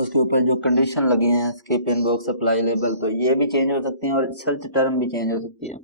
उसके ऊपर जो कंडीशन लगी हैं स्किप इनबॉक्स अप्लाई लेबल, तो ये भी चेंज हो सकती हैं और सर्च टर्म भी चेंज हो सकती है।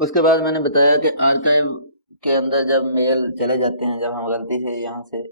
उसके बाद मैंने बताया कि आर्काइव के अंदर जब मेल चले जाते हैं, जब हम गलती से यहाँ से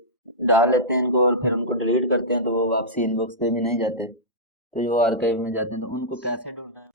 डाल लेते हैं इनको और फिर उनको डिलीट करते हैं तो वो वापसी इनबॉक्स पे भी नहीं जाते, तो जो आर्काइव में जाते हैं तो उनको कैसे ढूंढना है।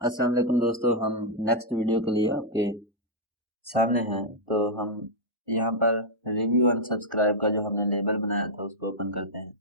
अस्सलाम वालेकुम दोस्तों, हम नेक्स्ट वीडियो के लिए आपके सामने हैं। तो हम यहाँ पर रिव्यू एंड सब्सक्राइब का जो हमने लेबल बनाया था उसको ओपन करते हैं।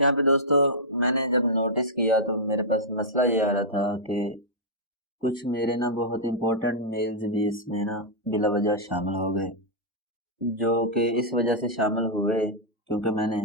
यहाँ पे दोस्तों मैंने जब नोटिस किया तो मेरे पास मसला ये आ रहा था कि कुछ मेरे ना बहुत इंपॉर्टेंट मेल्स भी इसमें ना बिला वजह शामिल हो गए, जो कि इस वजह से शामिल हुए क्योंकि मैंने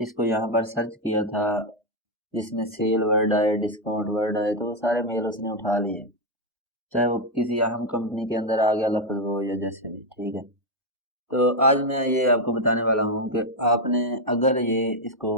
इसको यहाँ पर सर्च किया था जिसमें सेल वर्ड आए, डिस्काउंट वर्ड आए, तो वो सारे मेल उसने उठा लिए, चाहे वो किसी अहम कंपनी के अंदर आ गया लफ्ज़ हो या जैसे भी, ठीक है। तो आज मैं ये आपको बताने वाला हूँ कि आपने अगर ये इसको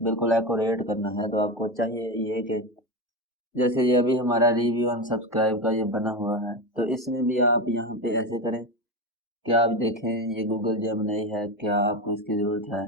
बिल्कुल एक्यूरेट करना है तो आपको चाहिए ये कि जैसे ये अभी हमारा रिव्यू एंड सब्सक्राइब का ये बना हुआ है, तो इसमें भी आप यहाँ पे ऐसे करें कि आप देखें ये गूगल जेमिनी है, क्या आपको इसकी ज़रूरत है।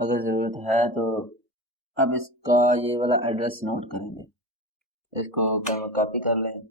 अगर ज़रूरत है तो अब इसका ये वाला एड्रेस नोट करेंगे, इसको कॉपी कर लें।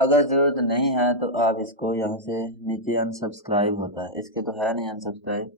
अगर ज़रूरत नहीं है तो आप इसको यहाँ से नीचे अनसब्सक्राइब होता है, इसके तो है नहीं अनसब्सक्राइब,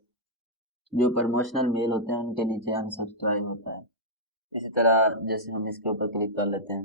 जो प्रमोशनल मेल होते हैं उनके नीचे अनसब्सक्राइब होता है। इसी तरह जैसे हम इसके ऊपर क्लिक कर लेते हैं,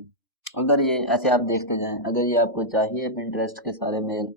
अगर ये ऐसे आप देखते जाएं, अगर ये आपको चाहिए पिंटरेस्ट के सारे मेल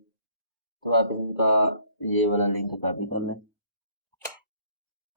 तो आप इनका ये वाला लिंक कॉपी कर लें।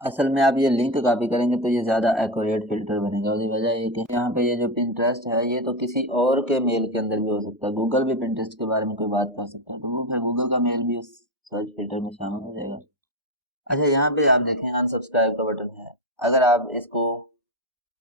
असल में आप ये लिंक कॉपी करेंगे तो ये ज़्यादा एक्यूरेट फिल्टर बनेगा। उसकी वजह ये कि यहाँ पे ये जो पिंटरेस्ट है ये तो किसी और के मेल के अंदर भी हो सकता है, गूगल भी पिंटरेस्ट के बारे में कोई बात कर सकता है, तो वो फिर गूगल का मेल भी उस सर्च फिल्टर में शामिल हो जाएगा। अच्छा, यहाँ पे आप देखें अनसब्सक्राइब का बटन है। अगर आप इसको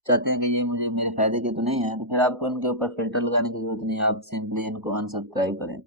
चाहते हैं कि ये मुझे मेरे फ़ायदे के तो नहीं है तो फिर आपको इनके ऊपर फ़िल्टर लगाने की ज़रूरत नहीं है, आप सिंपली इनको अनसब्सक्राइब करें।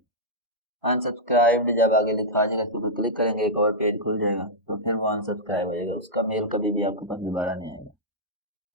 अनसब्सक्राइब्ड जब आगे लिखा आ जाएगा इसके ऊपर क्लिक करेंगे एक और पेज खुल जाएगा, तो फिर वो अनसब्सक्राइब हो जाएगा, उसका मेल कभी भी आपके पास दोबारा नहीं आएगा।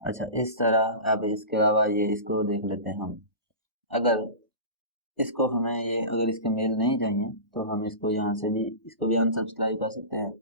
अच्छा, इस तरह अब इसके अलावा ये इसको देख लेते हैं हम। अगर इसको हमें ये अगर इसके मेल नहीं चाहिए तो हम इसको यहाँ से भी इसको भी अनसब्सक्राइब कर सकते हैं,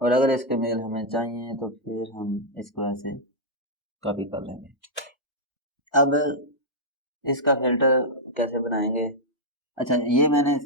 और अगर इसके मेल हमें चाहिए तो फिर हम इसको ऐसे कॉपी कर लेंगे। अब इसका फ़िल्टर कैसे बनाएँगे? अच्छा, ये मैंने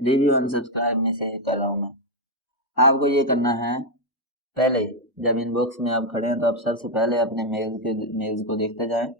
रिव्यू अनसब्सक्राइब में से कर रहा हूँ मैं। आपको ये करना है, पहले जब इनबॉक्स में आप खड़े हैं तो आप सबसे पहले अपने मेल्स को देखते जाएँ।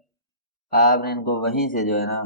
आपने इनको वहीं से जो है ना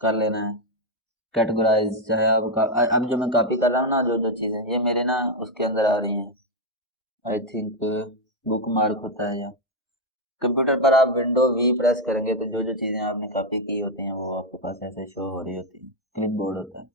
कर लेना है कैटेगराइज़, चाहे आप अब जो मैं कॉपी कर रहा हूँ ना जो-जो चीज़ें ये मेरे ना उसके अंदर आ रही हैं, आई थिंक बुकमार्क होता है, या कंप्यूटर पर आप विंडो वी प्रेस करेंगे तो जो-जो चीज़ें आपने कॉपी की होती हैं वो आपके पास ऐसे शो हो रही होती हैं, क्लिपबोर्ड होता है।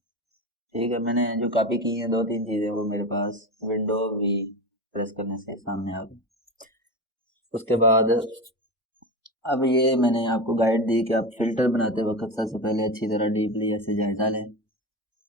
ठीक है, मैंने जो कॉपी की हैं 2-3 चीज़ें वो मेरे पास विंडो वी प्रेस करने से सामने आ गई। उसके बाद अब ये मैंने आपको गाइड दी कि आप फ़िल्टर बनाते वक़्त सबसे पहले अच्छी तरह डीपली ऐसे जायज़ा लें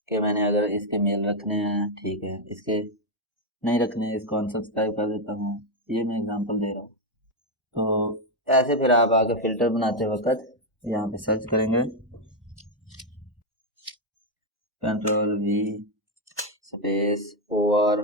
कि मैंने अगर इसके मेल रखने हैं, ठीक है, इसके नहीं रखने हैं, इसको अनसब्सक्राइब कर देता हूँ। ये मैं एग्ज़ाम्पल दे रहा हूँ। तो ऐसे फिर आप आगे फ़िल्टर बनाते वक़्त यहाँ पे सर्च करेंगे कंट्रोल वी स्पेस ओआर,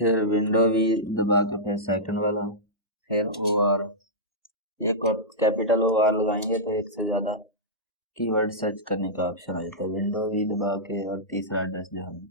फिर विंडो वी दबा के फिर सेकंड वाला, फिर ओआर, ये कैपिटल ओआर लगाएंगे तो एक से ज़्यादा कीवर्ड सर्च करने का ऑप्शन आ जाता है। विंडो वी दबा के और तीसरा एड्रेस जो हम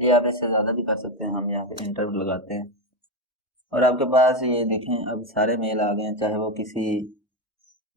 ये आप इससे ज़्यादा भी कर सकते हैं, हम यहाँ पे इंटर लगाते हैं और आपके पास ये देखें अब सारे मेल आ गए हैं, चाहे वो किसी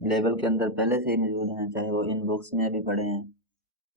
लेबल के अंदर पहले से ही मौजूद हैं, चाहे वो इनबॉक्स में अभी पड़े हैं।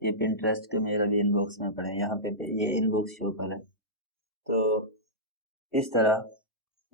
ये पिंटरेस्ट के मेल अभी इनबॉक्स में पड़े हैं, यहाँ पे ये इनबॉक्स शो कर है। तो इस तरह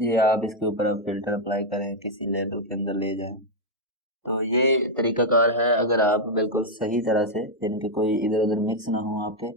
ये आप इसके ऊपर अब फ़िल्टर अप्लाई करें, किसी लेबल के अंदर ले जाएं, तो ये तरीकाकार है। अगर आप बिल्कुल सही तरह से यानी कि कोई इधर उधर मिक्स ना हो आपके,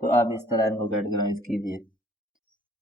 तो आप इस तरह इनको कैटेगराइज कीजिए।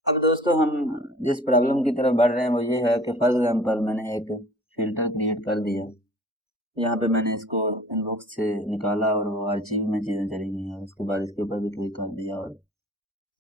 अब दोस्तों हम जिस प्रॉब्लम की तरफ बढ़ रहे हैं वो ये है कि फॉर एग्जांपल मैंने एक फ़िल्टर क्रिएट कर दिया, यहाँ पे मैंने इसको इनबॉक्स से निकाला और वो आर्चिव में चीज़ें चली गई और उसके बाद इसके ऊपर भी क्लिक कर दिया और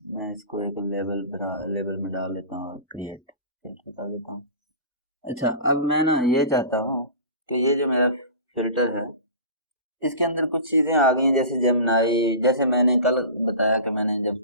मैं इसको एक लेबल में डाल लेता हूँ और क्रिएट फ़िल्टर कर देता हूँ। अच्छा, अब मैं ना ये चाहता हूँ कि ये जो मेरा फ़िल्टर है इसके अंदर कुछ चीज़ें आ गई हैं जैसे जेमिनाई, जैसे मैंने कल बताया कि मैंने जब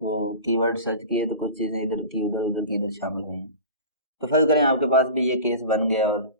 वो कीवर्ड सर्च किए तो कुछ चीज़ें इधर की उधर, उधर की इधर शामिल हुई हैं। तो फर्ज करें आपके पास भी ये केस बन गया और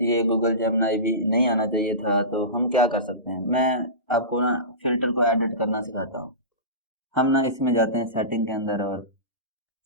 ये गूगल जेमिनाई भी नहीं आना चाहिए था, तो हम क्या कर सकते हैं? मैं आपको ना फ़िल्टर को एडिट करना सिखाता हूँ। हम ना इसमें जाते हैं सेटिंग के अंदर और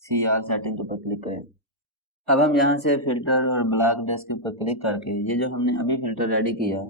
CR सेटिंग के ऊपर क्लिक करें। अब हम यहाँ से फ़िल्टर और ब्लॉक डेस्क के ऊपर क्लिक करके ये जो हमने अभी फ़िल्टर रेडी किया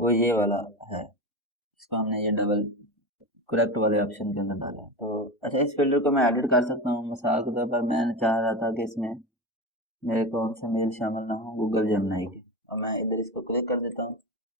वो ये वाला है। इसको हमने ये डबल करेक्ट वाले ऑप्शन के अंदर डाला। तो अच्छा, इस फ़िल्टर को मैं एडिट कर सकता हूँ। मिसाल के तौर पर मैं चाह रहा था कि इसमें मेरे कौन सा मेल शामिल ना हो, गूगल जेमिनी के। और मैं इधर इसको क्लिक कर देता हूँ,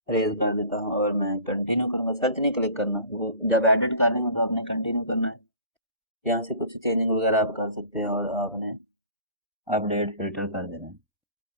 रेज कर देता हूँ और मैं कंटिन्यू करूँगा। सर्च नहीं क्लिक करना, वो जब एडिट कर रहे हो तो आपने कंटिन्यू करना है। यहाँ से कुछ चेंजिंग वगैरह आप कर सकते हैं और आपने अपडेट फ़िल्टर कर देना है।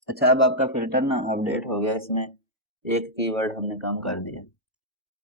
अच्छा, अब आपका फ़िल्टर ना अपडेट हो गया, इसमें एक कीवर्ड हमने कम कर दिया।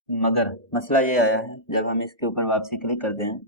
मगर मसला ये आया है, जब हम इसके ऊपर वापसी क्लिक करते हैं,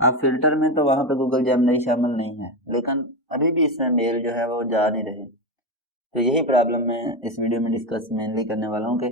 अब फ़िल्टर में तो वहाँ पे गूगल जेमिनी शामिल नहीं है, लेकिन अभी भी इसमें मेल जो है वो जा नहीं रहे। तो यही प्रॉब्लम मैं इस वीडियो में डिस्कस मेनली करने वाला हूँ कि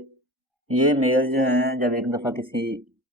ये मेल जो हैं जब एक दफ़ा किसी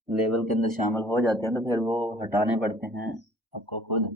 लेवल के अंदर शामिल हो जाते हैं तो फिर वो हटाने पड़ते हैं आपको खुद।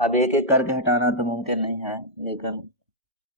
अब एक एक करके हटाना तो मुमकिन नहीं है, लेकिन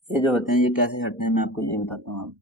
ये जो होते हैं ये कैसे हटते हैं मैं आपको ये बताता हूँ अब।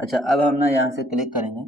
अच्छा, अब हम ना यहाँ से क्लिक करेंगे।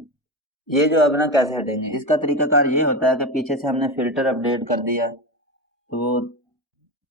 ये जो अब ना कैसे हटेंगे, इसका तरीकाकार ये होता है कि पीछे से हमने फ़िल्टर अपडेट कर दिया, तो वो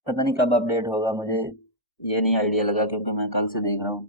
पता नहीं कब अपडेट होगा, मुझे ये नहीं आइडिया लगा क्योंकि मैं कल से देख रहा हूँ।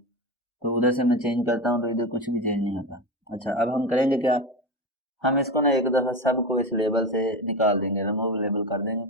तो उधर से मैं चेंज करता हूँ तो इधर कुछ भी चेंज नहीं होता। अच्छा, अब हम करेंगे क्या, हम इसको ना एक दफ़ा सबको इस लेबल से निकाल देंगे, रिमूव लेबल कर देंगे।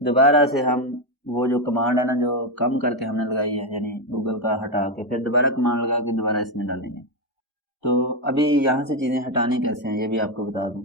दोबारा से हम वो जो कमांड है ना जो कम करके हमने लगाई है, यानी गूगल का हटा के फिर दोबारा कमांड लगा के दोबारा इसमें डालेंगे। तो अभी यहाँ से चीज़ें हटानी कैसे हैं ये भी आपको बता दूँ।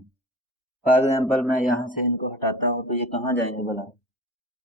फॉर एग्जांपल मैं यहाँ से इनको हटाता हूँ तो ये कहाँ जाएंगे भला?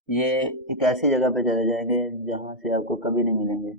ये एक ऐसी जगह पे चले जाएंगे जहाँ से आपको कभी नहीं मिलेंगे।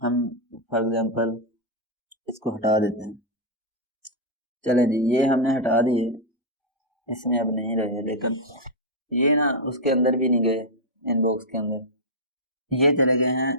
हम फॉर एग्जांपल इसको हटा देते हैं। चलें जी, ये हमने हटा दिए, इसमें अब नहीं रहे, लेकिन ये ना उसके अंदर भी नहीं गए, इनबॉक्स के अंदर। ये चले गए हैं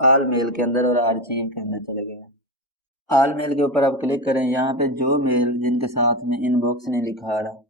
ऑल मेल के अंदर और आर्चीव के अंदर चले गए हैं। ऑल मेल के ऊपर आप क्लिक करें, यहाँ पे जो मेल जिनके साथ में इनबॉक्स नहीं लिखा आ रहा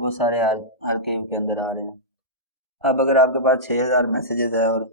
वो सारे आर्काइव के अंदर आ रहे हैं। अब अगर आपके पास 6000 मैसेजेस है और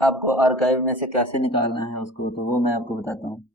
आपको आर्काइव में से कैसे निकालना है उसको, तो वो मैं आपको बताता हूँ।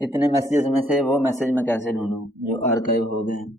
इतने मैसेजेस में से वो मैसेज मैं कैसे ढूंढूँ जो आर्काइव हो गए हैं,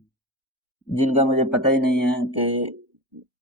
जिनका मुझे पता ही नहीं है कि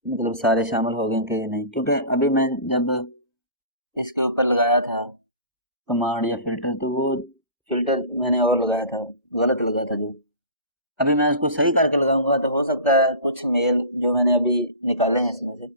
मतलब सारे शामिल हो गए कि नहीं। क्योंकि अभी मैं जब इसके ऊपर लगाया था कमांड या फ़िल्टर, तो वो फ़िल्टर मैंने और लगाया था, गलत लगा था जो। अभी मैं उसको सही करके लगाऊँगा तो हो सकता है कुछ मेल जो मैंने अभी निकाले हैं इसमें से,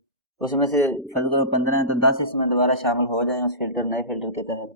उसमें से फ़र्ज़ करो 15 हैं तो 10 इसमें दोबारा शामिल हो जाएँ उस फ़िल्टर नए फ़िल्टर के तहत,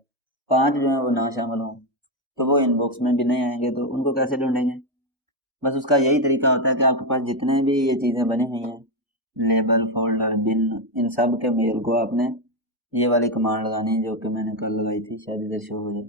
5 जो हैं वो ना शामिल हों, तो वो इनबॉक्स में भी नहीं आएँगे। तो उनको कैसे ढूँढेंगे? बस उसका यही तरीका होता है कि आपके पास जितने भी ये चीज़ें बनी हुई हैं, लेबल, फ़ोल्डर, बिन, इन सब के मेल को आपने ये वाली कमांड लगानी है जो कि मैंने कल लगाई थी, शायद इधर शो हो जाए।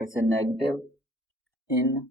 ऐसे नेगेटिव इन,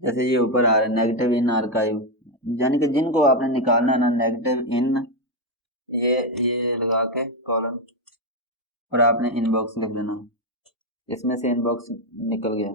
जैसे ये ऊपर आ रहा है नेगेटिव इन आर्काइव, यानी कि जिनको आपने निकालना है ना नेगेटिव इन, ये लगा के कॉलन और आपने इनबॉक्स लिख देना, इसमें से इनबॉक्स निकल गया।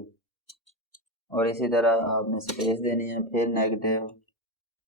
और इसी तरह आपने स्पेस देनी है, फिर नेगेटिव,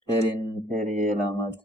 फिर इन, फिर ये अलामत,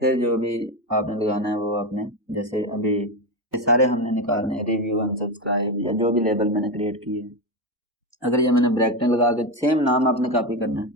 फिर जो भी आपने लगाना है वो आपने, जैसे अभी ये सारे हमने निकालने हैं, रिव्यू, अनसब्सक्राइब या जो भी लेबल मैंने क्रिएट किए हैं। अगर ये मैंने ब्रैकेट लगा के सेम नाम आपने कॉपी करना है।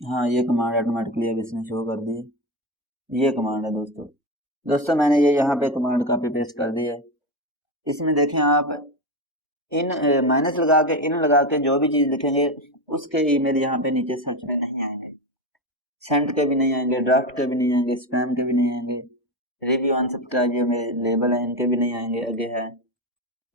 हाँ, ये कमांड ऑटोमेटिकली अब इसने शो कर दी है। ये कमांड है दोस्तों मैंने ये यहाँ पे कमांड कॉपी पेस्ट कर दी है। इसमें देखें आप, इन माइनस लगा के इन लगा के जो भी चीज़ लिखेंगे उसके ईमेल यहाँ पे नीचे सर्च में नहीं आएंगे, सेंट के भी नहीं आएंगे, ड्राफ्ट के भी नहीं आएंगे, स्पैम के भी नहीं आएंगे, रिव्यू अनसब्सक्राइब जो में लेबल है इनके भी नहीं आएंगे, आगे है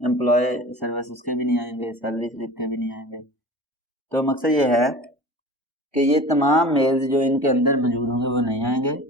एम्प्लॉय सर्विस उसके भी नहीं आएंगे, सैलरी स्लिप के भी नहीं आएंगे। तो मकसद ये है कि ये तमाम मेल्स जो इनके अंदर मौजूद होंगे वो नहीं आएंगे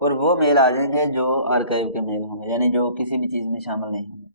और वो मेल आ जाएंगे जो आर्काइव के मेल होंगे, यानी जो किसी भी चीज़ में शामिल नहीं होंगे।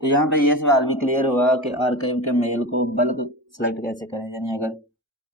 तो यहाँ पे ये सवाल भी क्लियर हुआ कि आर्काइव के मेल को बल्क सेलेक्ट कैसे करें, यानी अगर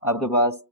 आपके पास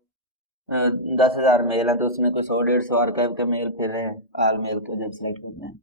10,000 मेल है तो उसमें कोई 100-150 आर्काइव के मेल फिर रहे हैं, आल मेल को जब सेलेक्ट करते हैं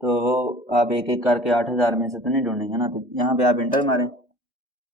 तो वो आप एक एक करके 8,000 में से तो नहीं ढूंढेंगे ना। तो यहाँ पे आप इंटर मारें,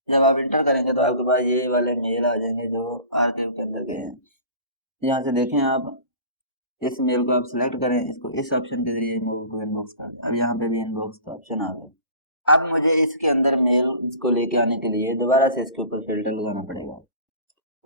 जब आप इंटर करेंगे तो आपके पास ये वाले मेल आ जाएंगे जो आर्काइव के अंदर गए हैं। यहाँ से देखें आप, इस मेल को आप सिलेक्ट करें, इसको इस ऑप्शन के जरिए मूव टू इनबॉक्स कर दें। अब यहाँ पे भी इनबॉक्स का ऑप्शन आ गया। अब मुझे इसके अंदर मेल को लेके आने के लिए दोबारा से इसके ऊपर फिल्टर लगाना पड़ेगा।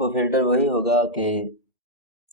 वो फिल्टर वही होगा कि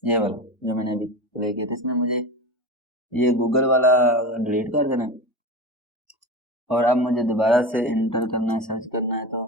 ये वाला जो मैंने अभी प्ले किया था, इसमें मुझे ये गूगल वाला डिलीट कर देना है और अब मुझे दोबारा से इंटर करना है, सर्च करना है। तो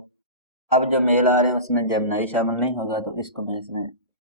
अब जो मेल आ रहे हैं उसमें जेमिनी शामिल नहीं होगा, तो इसको मैं इसमें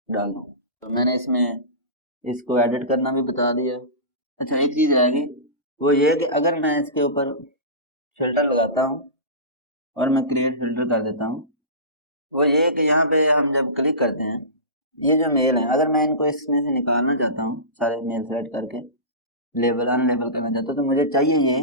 डाल दूँ। तो मैंने इसमें इसको एडिट करना भी बता दिया। अच्छा, एक चीज़ रहेगी, वो ये कि अगर मैं इसके ऊपर फिल्टर लगाता हूँ और मैं क्रिएट फिल्टर कर देता हूँ, वो ये कि यहाँ पे हम जब क्लिक करते हैं, ये जो मेल है अगर मैं इनको इसमें से निकालना चाहता हूँ, सारे मेल सेलेक्ट करके लेबल अनलेबल करना चाहता हूँ, तो मुझे चाहिए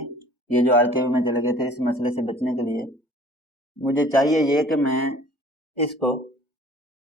ये जो आरकेवी में चले गए थे, इस मसले से बचने के लिए मुझे चाहिए ये कि मैं इसको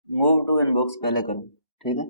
मूव टू इनबॉक्स पहले करूँ। ठीक है,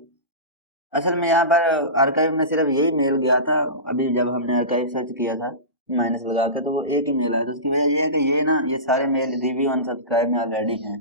असल में यहाँ पर आर्काइव में सिर्फ यही मेल गया था। अभी जब हमने आर्काइव सर्च किया था माइनस लगा के, तो वो एक ही मेल आया। तो उसकी वजह ये है कि ये ना, ये सारे मेल रिव्यू अनसब्सक्राइब में ऑलरेडी हैं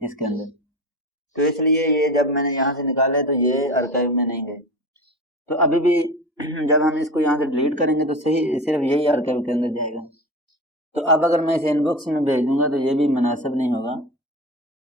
इसके अंदर, तो इसलिए ये जब मैंने यहाँ से निकाले तो ये आर्काइव में नहीं गए। तो अभी भी जब हम इसको यहाँ से डिलीट करेंगे तो सही सिर्फ यही आर्काइव के अंदर जाएगा। तो अब अगर मैं इसे इनबॉक्स में भेज दूंगा तो ये भी मुनासिब नहीं होगा।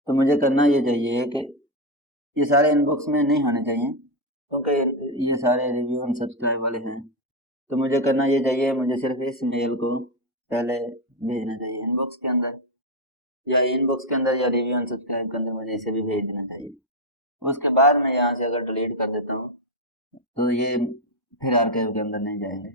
तो मुझे करना ये चाहिए कि ये सारे इनबॉक्स में नहीं होने चाहिए, क्योंकि ये सारे रिव्यू अनसब्सक्राइब वाले हैं। तो मुझे करना ये चाहिए, मुझे सिर्फ इस मेल को पहले भेजना चाहिए इनबॉक्स के अंदर, या इनबॉक्स के अंदर या रिव्यू अनसब्सक्राइब के अंदर मुझे इसे भी भेज देना चाहिए। उसके बाद मैं यहाँ से अगर डिलीट कर देता हूँ तो ये फिर आर्काइव के अंदर नहीं जाएंगे।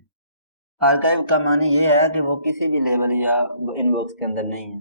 आर्काइव का मानी ये है कि वो किसी भी लेवल या इनबॉक्स के अंदर नहीं है,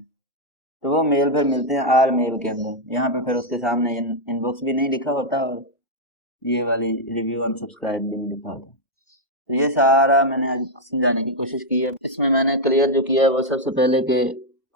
तो वो मेल फिर मिलते हैं आर मेल के अंदर। यहाँ पे फिर उसके सामने इनबॉक्स भी नहीं लिखा होता और ये वाली रिव्यू अनसब्सक्राइब भी नहीं लिखा होता। तो ये सारा मैंने आज समझाने की कोशिश की है। इसमें मैंने क्लियर जो किया है वो सबसे पहले कि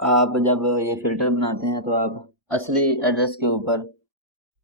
आप जब ये फ़िल्टर बनाते हैं तो आप असली एड्रेस के ऊपर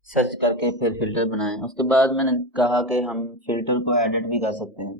सर्च करके फिर फ़िल्टर बनाएं। उसके बाद मैंने कहा कि हम फ़िल्टर को एडिट भी कर सकते हैं,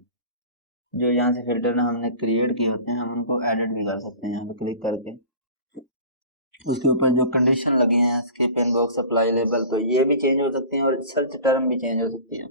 जो यहाँ से फ़िल्टर ना हमने क्रिएट किए होते हैं हम उनको एडिट भी कर सकते हैं यहाँ पे क्लिक करके। उसके ऊपर जो कंडीशन लगे हैं स्किप इनबॉक्स अप्लाई लेबल, तो ये भी चेंज हो सकती हैं और सर्च टर्म भी चेंज हो सकती हैं।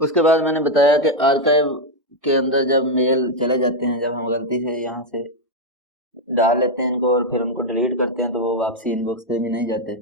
उसके बाद मैंने बताया कि आर्काइव के अंदर जब मेल चले जाते हैं, जब हम गलती से यहाँ से डाल लेते हैं इनको और फिर उनको डिलीट करते हैं, तो वो वापसी इनबॉक्स पे भी नहीं जाते,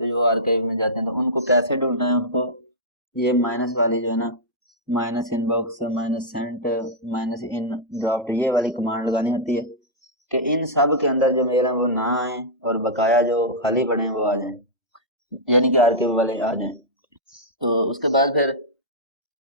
तो जो आर्काइव में जाते हैं तो उनको कैसे ढूंढना है उनको, ये माइनस वाली जो है ना, minus inbox minus sent minus in draft, ये वाली कमांड लगानी होती है कि इन सब के अंदर जो मेल हैं वो ना आए और बकाया जो खाली पड़े हैं वो आ जाएं, यानी कि आर्काइव वाले आ जाएं। तो उसके बाद फिर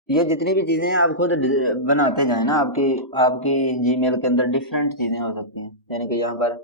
ये जितनी भी चीज़ें हैं आप खुद बनाते जाए ना, आपकी आपकी जीमेल के अंदर डिफरेंट चीज़ें हो सकती हैं, यानी कि यहाँ पर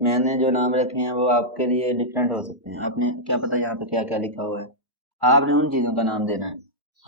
मैंने जो नाम रखे हैं वो आपके लिए डिफरेंट हो सकते हैं। आपने क्या पता यहाँ पे क्या क्या लिखा हुआ है, आपने उन चीज़ों का नाम देना है।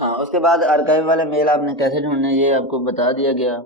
हाँ, उसके बाद आर्काइव वाले मेल आपने कैसे ढूंढना है ये आपको बता दिया गया।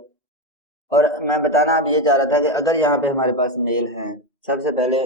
और मैं बताना अब ये चाह रहा था कि अगर यहाँ पे हमारे पास मेल हैं, सबसे पहले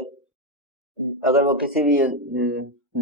अगर वो किसी भी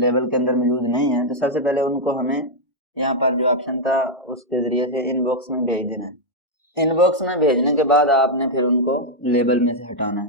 लेवल के अंदर मौजूद नहीं है तो सबसे पहले उनको हमें यहाँ पर जो ऑप्शन था उसके ज़रिए से इनबॉक्स में भेज देना है। इनबॉक्स में भेजने के बाद आपने फिर उनको लेबल में से हटाना है,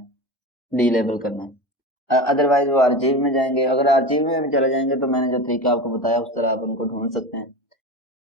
डी लेबल करना है, अदरवाइज वो आर्चीव में जाएंगे। अगर आर्चीव में भी चले जाएंगे तो मैंने जो तरीका आपको बताया उस तरह आप उनको ढूंढ सकते हैं,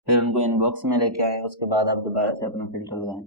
फिर उनको इनबॉक्स में लेके आए, उसके बाद आप दोबारा से अपना फिल्टर लगाएं।